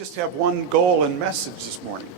just have one goal and message this morning,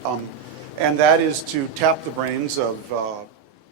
and that is to tap the brains of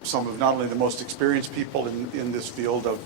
some of not only the most experienced people in this field of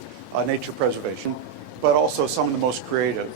nature preservation, but also some of the most creative.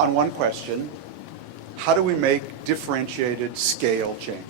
On one question, how do we make differentiated scale change?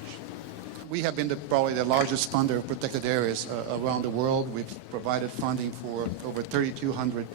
We have been probably the largest funder of protected areas around the world. We've provided funding for over 3,200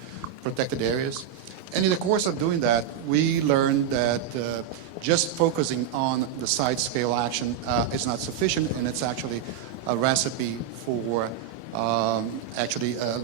protected areas. And in the course of doing that, we learned that just focusing on the side scale action is not sufficient, and it's actually a recipe for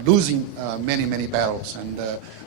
losing many battles. And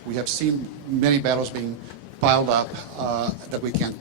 we have seen many battles being piled up that we can't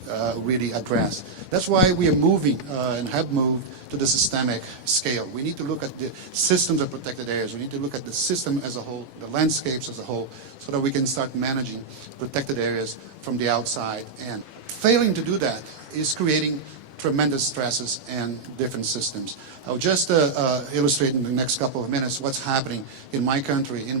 really address. That's why we are moving and have moved to the systemic scale. We need to look at the systems of protected areas. We need to look at the system as a whole, the landscapes as a whole, so that we can start managing protected areas from the outside. And failing to do that is creating tremendous stresses and different systems. I'll just illustrate in the next couple of minutes what's happening in my country, in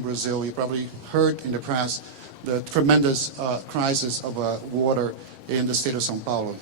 Brazil. You probably heard in the press the tremendous crisis of water in the state of São Paulo.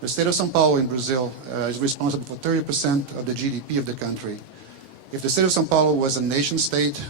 The state of São Paulo in Brazil is responsible for 30% of the GDP of the country. If the state of São Paulo was a nation state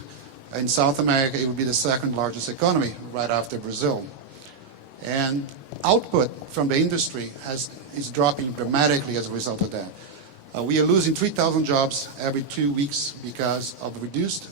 in South America, it would be the second largest economy right after Brazil. And output from the industry is dropping dramatically as a result of that. We are losing 3,000 jobs every 2 weeks because of reduced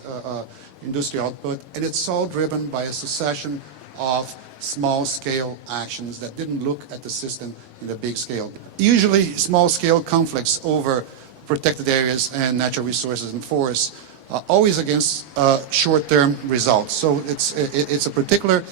industry output, and it's all driven by a succession of small-scale actions that didn't look at the system in the big scale. Usually, small-scale conflicts over protected areas and natural resources and forests are always against short-term results. So it's a particular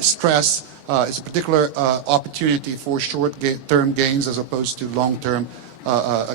stress, it's a particular opportunity for short-term gains as opposed to long-term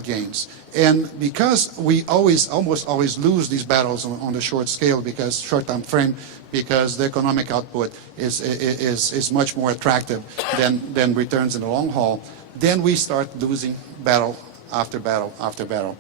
gains. And because we almost always lose these battles on the short scale, because short-term frame, because the economic output is much more attractive than returns in the long haul, then we start losing battle after battle after battle.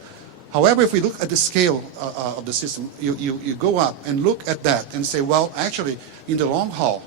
However, if we look at the scale of the system, you go up and look at that and say, well, actually, in the long haul,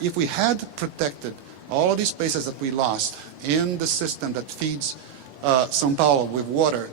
if we had protected all of these spaces that we lost in the system that feeds São Paulo with water,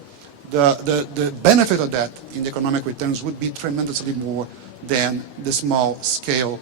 the benefit of that in the economic returns would be tremendously more than the small-scale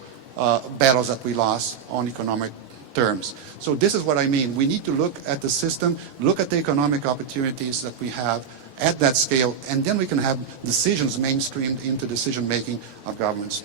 battles that we lost on economic terms. So this is what I mean. We need to look at the system, look at the economic opportunities that we have at that scale, and then we can have decisions mainstreamed into decision-making of governments.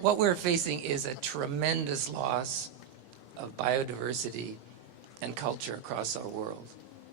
What we're facing is a tremendous loss of biodiversity and culture across our world.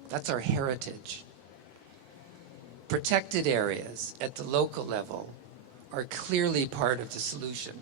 That's our heritage. Protected areas at the local level are clearly part of the solution.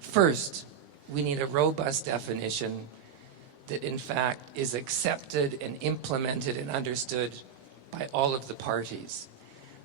First, we need a robust definition that in fact is accepted and implemented and understood by all of the parties.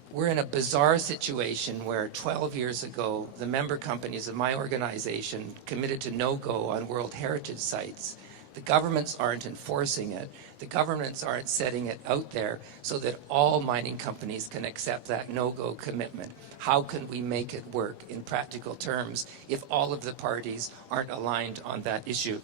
We're in a bizarre situation where 12 years ago, the member companies of my organization committed to no-go on World Heritage sites. The governments aren't enforcing it. The governments aren't setting it out there so that all mining companies can accept that no-go commitment. How can we make it work in practical terms if all of the parties aren't aligned on that issue?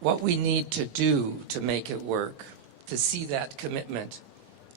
What we need to do to make it work, to see that commitment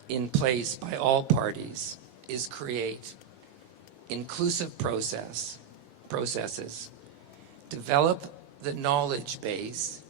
in place by all parties, is create inclusive processes, develop the knowledge base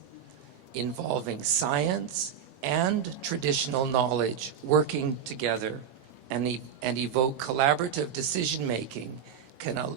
involving science and traditional knowledge working together and evoke collaborative decision-making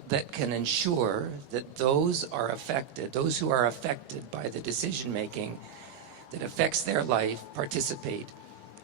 that can ensure that those who are affected by the decision-making that affects their life participate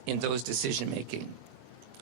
in those decision-making.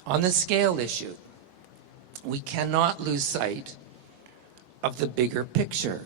On the scale issue, we cannot lose sight of the bigger picture.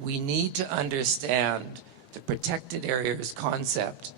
We need to understand the protected areas concept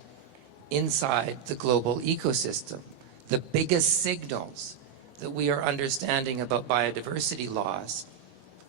inside the global ecosystem. The biggest signals that we are understanding about biodiversity loss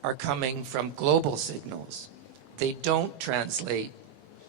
are coming from global signals. They don't translate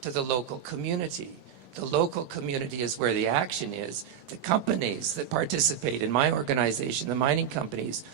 to the local community. The local community is where the action is. The companies that participate in my organization, the mining companies,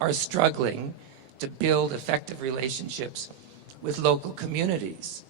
are struggling to build effective relationships with local communities.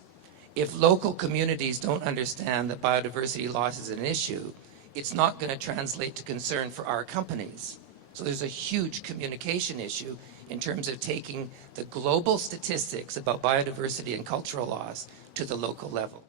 if local communities don't understand that biodiversity loss is an issue, it's not going to translate to concern for our companies. So there's a huge communication issue in terms of taking the global statistics about biodiversity and cultural loss to the local level.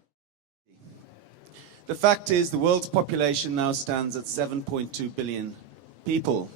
The fact is the world's population now stands at 7.2 billion people.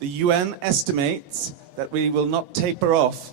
The UN estimates that we will not taper off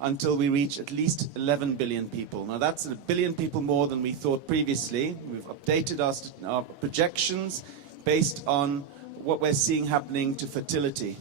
until we reach at least 11 billion people. Now that's a billion people more than we thought previously. We've updated our projections based on what we're seeing happening to fertility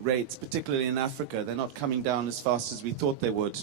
rates, particularly in Africa. They're not coming down as fast as we thought they would.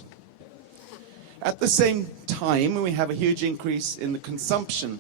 At the same time, we have a huge increase in the consumption.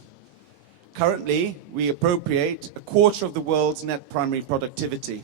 Currently, we appropriate a quarter of the world's net primary productivity.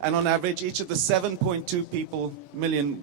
And on average, each of the 7.2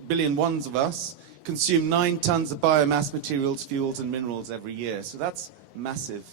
billion ones of us consume 9 tons of biomass materials, fuels, and minerals every year. So that's massive.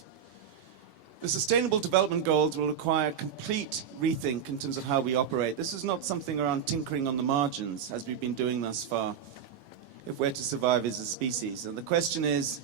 The Sustainable Development Goals will require complete rethink in terms of how we operate. This is not something around tinkering on the margins, as we've been doing thus far, if we're to survive as a species. And the question is,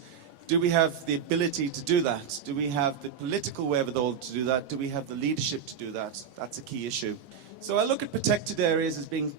do we have the ability to do that? Do we have the political wherewithal to do that? Do we have the leadership to do that? That's a key issue. So I look at protected areas as being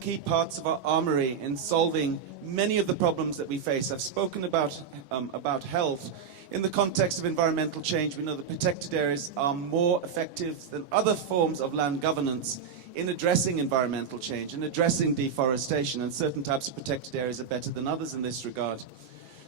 key parts of our armory in solving many of the problems that we face. I've spoken about health. In the context of environmental change, we know that protected areas are more effective than other forms of land governance in addressing environmental change and addressing deforestation, and certain types of protected areas are better than others in this regard.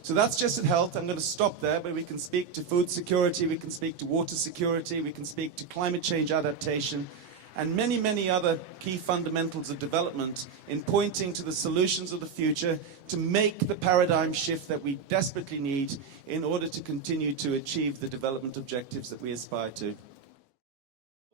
So that's just at health. I'm going to stop there, but we can speak to food security, we can speak to water security, we can speak to climate change adaptation, and many, many other key fundamentals of development in pointing to the solutions of the future to make the paradigm shift that we desperately need in order to continue to achieve the development objectives that we aspire to.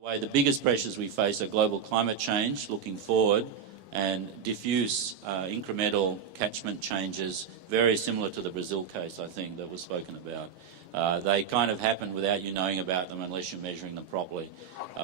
The biggest pressures we face are global climate change looking forward and diffuse incremental catchment changes, very similar to the Brazil case, I think, that was spoken about. They kind of happen without you knowing about them unless you're measuring them properly.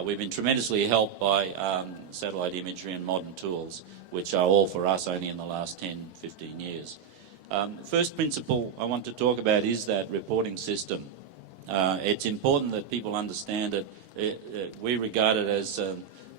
We've been tremendously helped by satellite imagery and modern tools, which are all for us only in the last 10, 15 years. First principle I want to talk about is that reporting system. It's important that people understand that we regard it as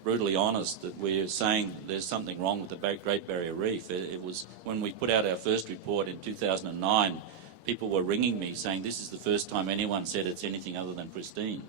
brutally honest, that we're saying there's something wrong with the Great Barrier Reef. It was when we put out our first report in 2009, people were ringing me saying this is the first time anyone said it's anything other than pristine.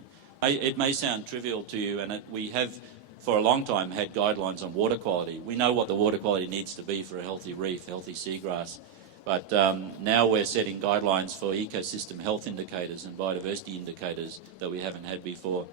It may sound trivial to you, and we have for a long time had guidelines on water quality. We know what the water quality needs to be for a healthy reef, healthy seagrass, but now we're setting guidelines for ecosystem health indicators and biodiversity indicators that we haven't had before.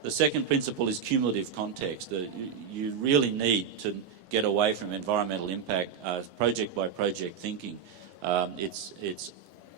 The second principle is cumulative context. You really need to get away from environmental impact, project by project thinking.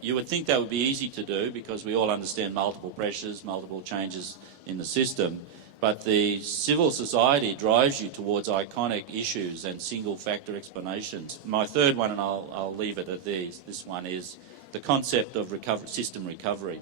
You would think that would be easy to do because we all understand multiple pressures, multiple changes in the system, but the civil society drives you towards iconic issues and single factor explanations. My third one, and I'll leave it at this one, is the concept of system recovery.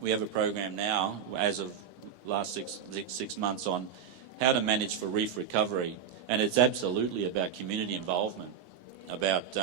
We have a program now, as of last six months, on how to manage for reef recovery, and it's absolutely about community involvement, about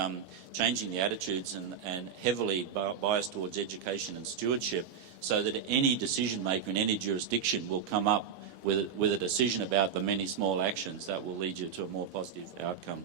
changing the attitudes and heavily biased towards education and stewardship, so that any decision maker in any jurisdiction will come up with a decision about the many small actions that will lead you to a more positive outcome.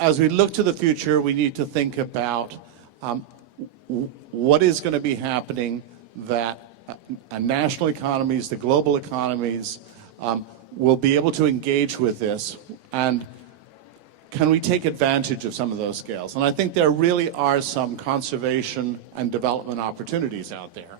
As we look to the future, we need to think about what is going to be happening that national economies, the global economies, will be able to engage with this, and can we take advantage of some of those scales? And I think there really are some conservation and development opportunities out there.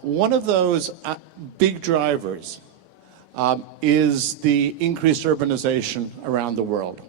One of those big drivers is the increased urbanization around the world.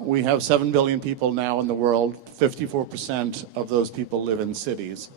We have 7 billion people now in the world. 54% of those people live in cities.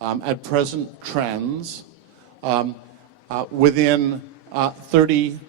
At present trends, within 30,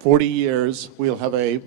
40 years, we'll have a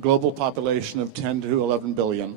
global population of 10 to 11 billion.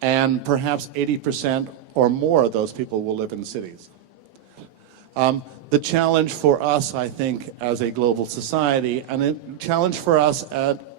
And perhaps 80% or more of those people will live in cities. The the challenge for us, I think, as a global society, and a challenge for us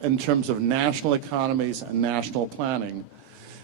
in terms of national economies and national planning,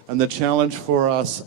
and the challenge for us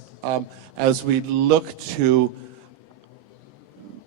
as we look to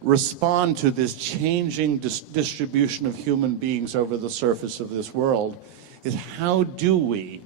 respond to this changing distribution of human beings over the surface of this world, is how do we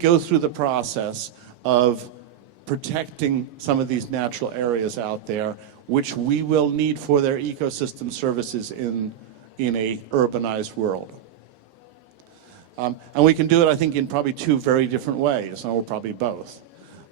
go through the process of protecting some of these natural areas out there, which we will need for their ecosystem services in a urbanized world. And we can do it, I think, in probably two very different ways, or probably both.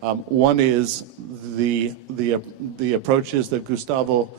One is the approaches that Gustavo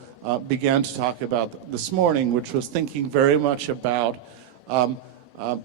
began to talk about this morning, which was thinking very much about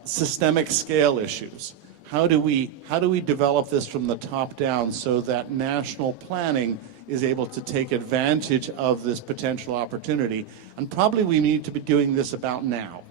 systemic scale issues. How do we develop this from the top down so that national planning is able to take advantage of this potential opportunity? And probably we need to be doing this about now.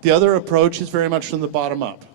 The other approach is very much from the bottom up.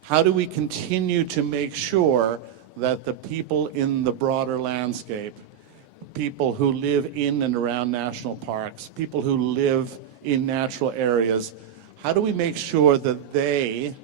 How do we continue to make sure that the people in the broader landscape, people who live in and around national parks, people who live in natural areas, how do we make sure that they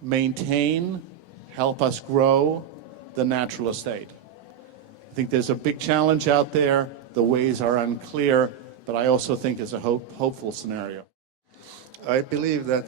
maintain, help us grow the natural estate? I think there's a big challenge out there. The ways are unclear, but I also think it's a hopeful scenario. I believe that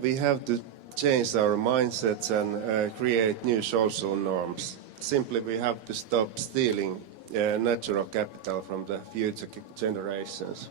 we have to change our mindsets and create new social norms. Simply, we have to stop stealing natural capital from the future generations.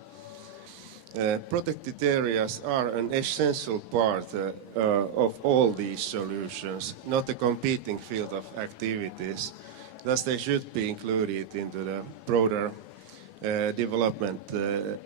Protected areas are an essential part of all these solutions, not a competing field of activities. Thus, they should be included into the broader development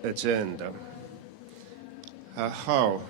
agenda. How?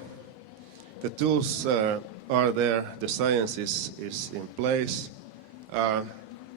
The tools are there, the science is in place.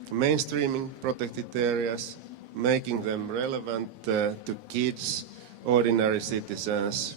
Mainstreaming protected areas, making them relevant to kids, ordinary citizens,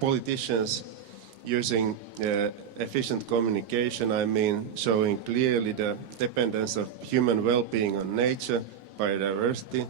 politicians, using efficient communication, I mean showing clearly the dependence of human well-being on nature, biodiversity,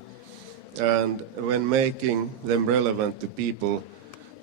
and when making them relevant to people,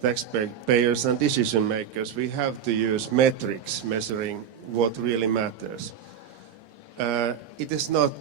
taxpayers and decision makers, we have to use metrics measuring what really matters. It is not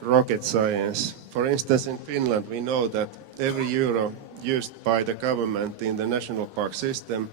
rocket science. For instance, in Finland, we know that every euro used by the government in the national park system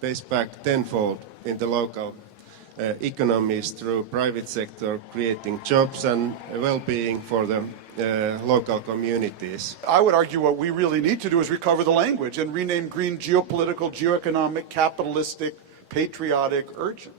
pays back tenfold in the local economies through private sector, creating jobs and well-being for the local communities. I would argue what we really need to do is recover the language and rename green geopolitical, geoeconomic, capitalistic, patriotic, urgent.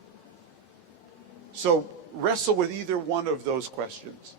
So wrestle with either one of those questions.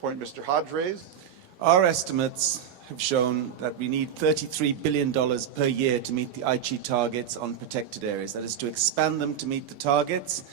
Point Mr. Hodge raised. Our estimates have shown that we need $33 billion per year to meet the Aichi targets on protected areas. That is to expand them to meet the targets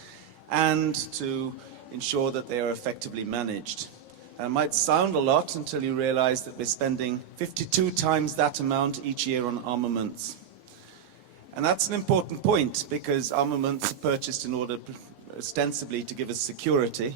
and to ensure that they are effectively managed. And it might sound a lot until you realize that we're spending 52 times that amount each year on armaments. And that's an important point because armaments are purchased in order ostensibly to give us security.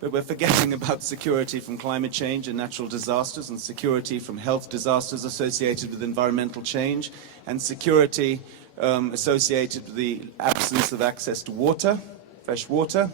But we're forgetting about security from climate change and natural disasters, and security from health disasters associated with environmental change, and security associated with the absence of access to water, fresh water,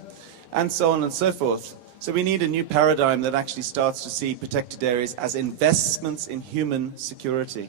and so on and so forth. So we need a new paradigm that actually starts to see protected areas as investments in human security.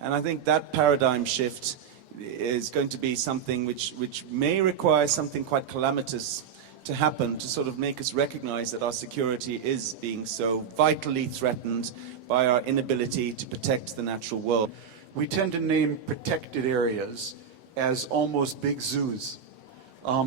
And I think that paradigm shift is going to be something which may require something quite calamitous to happen to sort of make us recognize that our security is being so vitally threatened by our inability to protect the natural world. We tend to name protected areas as almost big zoos,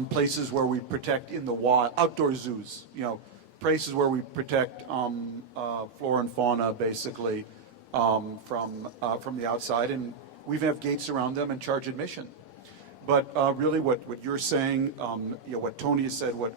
places where we protect in the wild, outdoor zoos, you know, places where we protect flora and fauna basically from the outside, and we have gates around them and charge admission. But really what you're saying, you know, what Tony has said, what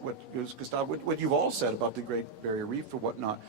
Gustavo, what you've all said about the Great Barrier Reef or whatnot,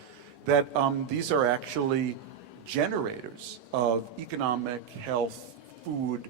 that these are actually generators of economic, health, food,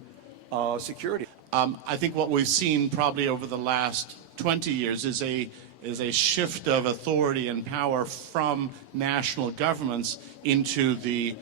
security. I think what we've seen probably over the last 20 years is a is a shift of authority and power from national governments into the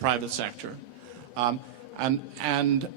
private sector. And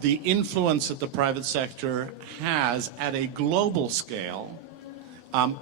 the influence that the private sector has at a global scale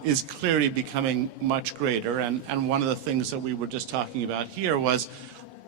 is clearly becoming much greater. And one of the things that we were just talking about here was,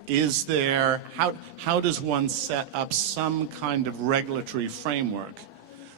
how does one set up some kind of regulatory framework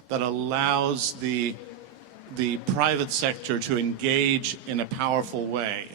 that allows the private sector to engage in a powerful way?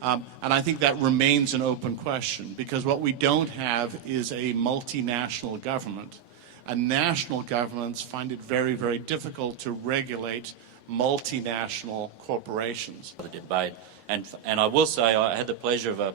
And I think that remains an open question, because what we don't have is a multinational government. And national governments find it very, very difficult to regulate multinational corporations. The debate, and I will say I had the pleasure of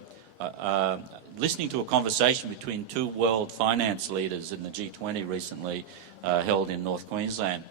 listening to a conversation between two world finance leaders in the G20 recently held in North Queensland,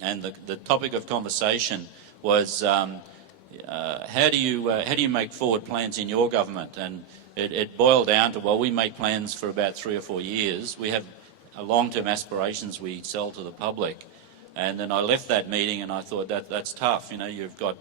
and the topic of conversation was how do you make forward plans in your government? And it boiled down to, well, we make plans for about 3 or 4 years. We have long-term aspirations we sell to the public. And then I left that meeting and I thought that's tough. You know, you've got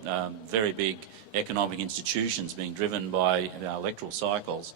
very big economic institutions being driven by electoral cycles.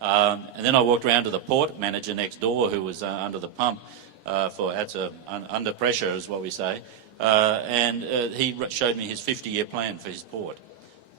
And then I walked around to the port manager next door, who was under the pump under pressure, is what we say. And he showed me his 50-year plan for his port.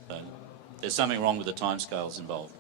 So there's something wrong with the timescales involved.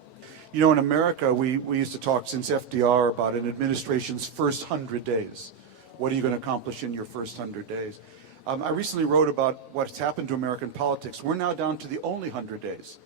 You know, in America, we used to talk since FDR about an administration's first 100 days. What are you going to accomplish in your first 100 days? I recently wrote about what's happened to American politics. We're now down to the only 100 days.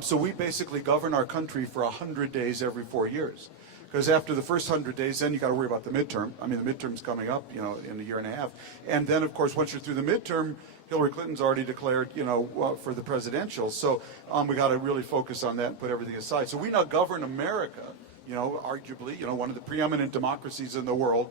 So we basically govern our country for 100 days every 4 years. Because after the first 100 days, then you got to worry about the midterm. I mean, the midterm's coming up, you know, in a year and a half. And then, of course, once you're through the midterm, Hillary Clinton's already declared, you know, for the presidential. So we got to really focus on that and put everything aside. So we now govern America, you know, arguably, you know, one of the preeminent democracies in the world.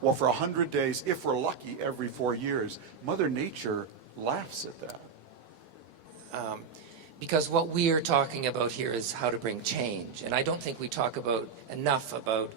Well, for 100 days, if we're lucky, every 4 years. Mother Nature laughs at that. Because what we are talking about here is how to bring change. And I don't think we talk enough about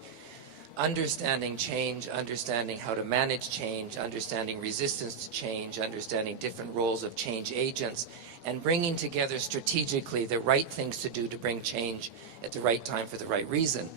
understanding change, understanding how to manage change, understanding resistance to change, understanding different roles of change agents, and bringing together strategically the right things to do to bring change at the right time for the right reason.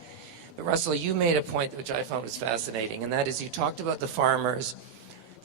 But Russell, you made a point which I found was fascinating, and that is you talked about the farmers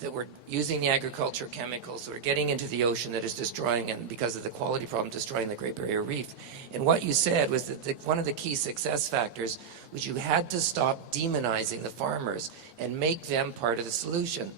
that were using the agricultural chemicals that were getting into the ocean that is destroying, and because of the quality problem, destroying the Great Barrier Reef. And what you said was that one of the key success factors was you had to stop demonizing the farmers and make them part of the solution.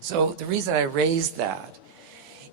So the reason I raised that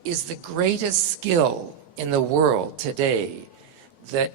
is the greatest skill in the world today that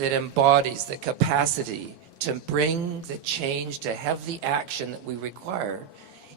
embodies the capacity to bring the change, to have the action that we require,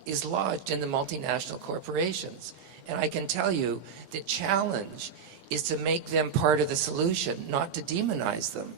is lodged in the multinational corporations. And I can tell you the challenge is to make them part of the solution, not to demonize them.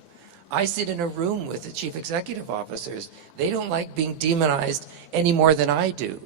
I sit in a room with the chief executive officers. They don't like being demonized any more than I do.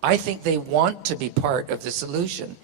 I think they want to be part of the solution.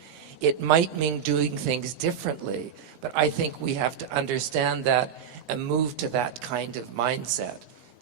It might mean doing things differently, but I think we have to understand that and move to that kind of mindset.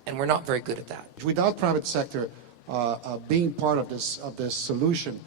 And we're not very good at that. Without private sector being part of this solution,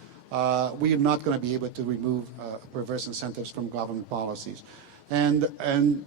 we are not going to be able to remove perverse incentives from government policies. And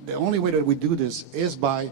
the only way that we do this is by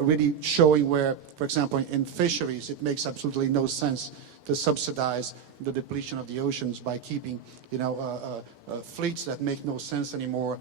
really showing where, for example, in fisheries, it makes absolutely no sense to subsidize the depletion of the oceans by keeping, you know, fleets that make no sense anymore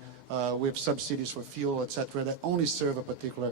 with subsidies for fuel, etc., that only serve a particular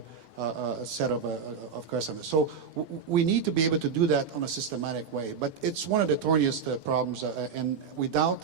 set of customers. So we need to be able to do that on a systematic way. But it's one of the thorniest problems, and without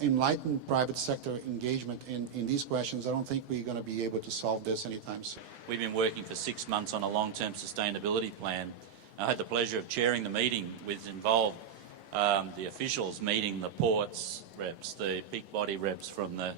enlightened private sector engagement in these questions, I don't think we're going to be able to solve this anytime soon. We've been working for 6 months on a long-term sustainability plan. I had the pleasure of chairing the meeting with involved the officials meeting the ports reps, the peak body reps from the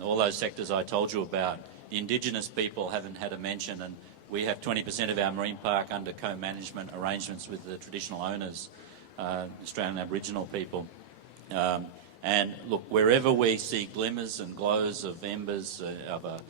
all those sectors I told you about. The Indigenous people haven't had a mention, and we have 20% of our marine park under co-management arrangements with the traditional owners, Australian Aboriginal people. And look, wherever we see glimmers and glows of embers of a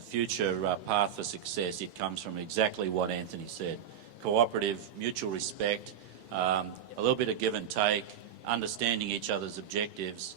future path for success, it comes from exactly what Anthony said: cooperative, mutual respect, a little bit of give and take, understanding each other's objectives,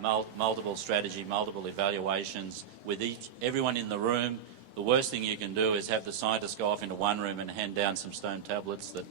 multiple strategy, multiple evaluations with everyone in the room. The worst thing you can do is have the scientists go off into one room and hand down some stone tablets that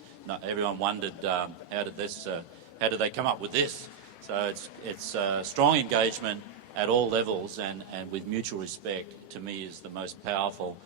everyone wondered how did they come up with this? So it's strong engagement at all levels and with mutual respect, to me, is the most powerful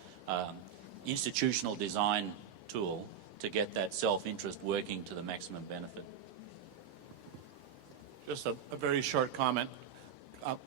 institutional design tool to get that self-interest working to the maximum benefit. Just a very short comment.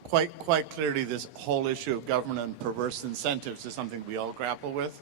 Quite clearly, this whole issue of government and perverse incentives is something we all grapple with.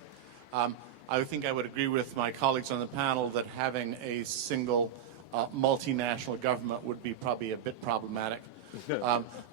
I think I would agree with my colleagues on the panel that having a single multinational government would be probably a bit problematic.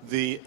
The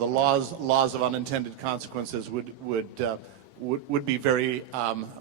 laws of unintended consequences would be very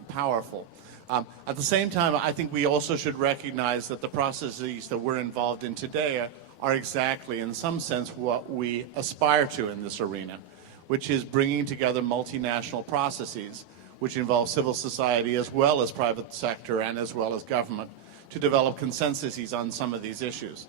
powerful. At the same time, I think we also should recognize that the processes that we're involved in today are exactly, in some sense, what we aspire to in this arena, which is bringing together multinational processes, which involve civil society as well as private sector and as well as government, to develop consensuses on some of these issues.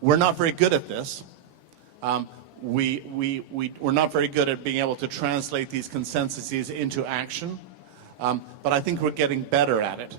We're not very good at this. We're not very good at being able to translate these consensuses into action, but I think we're getting better at it.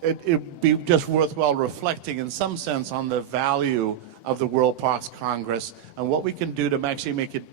It'd be just worthwhile reflecting in some sense on the value of the World Parks Congress and what we can do to actually make it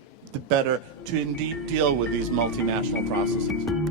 better to indeed deal with these multinational processes.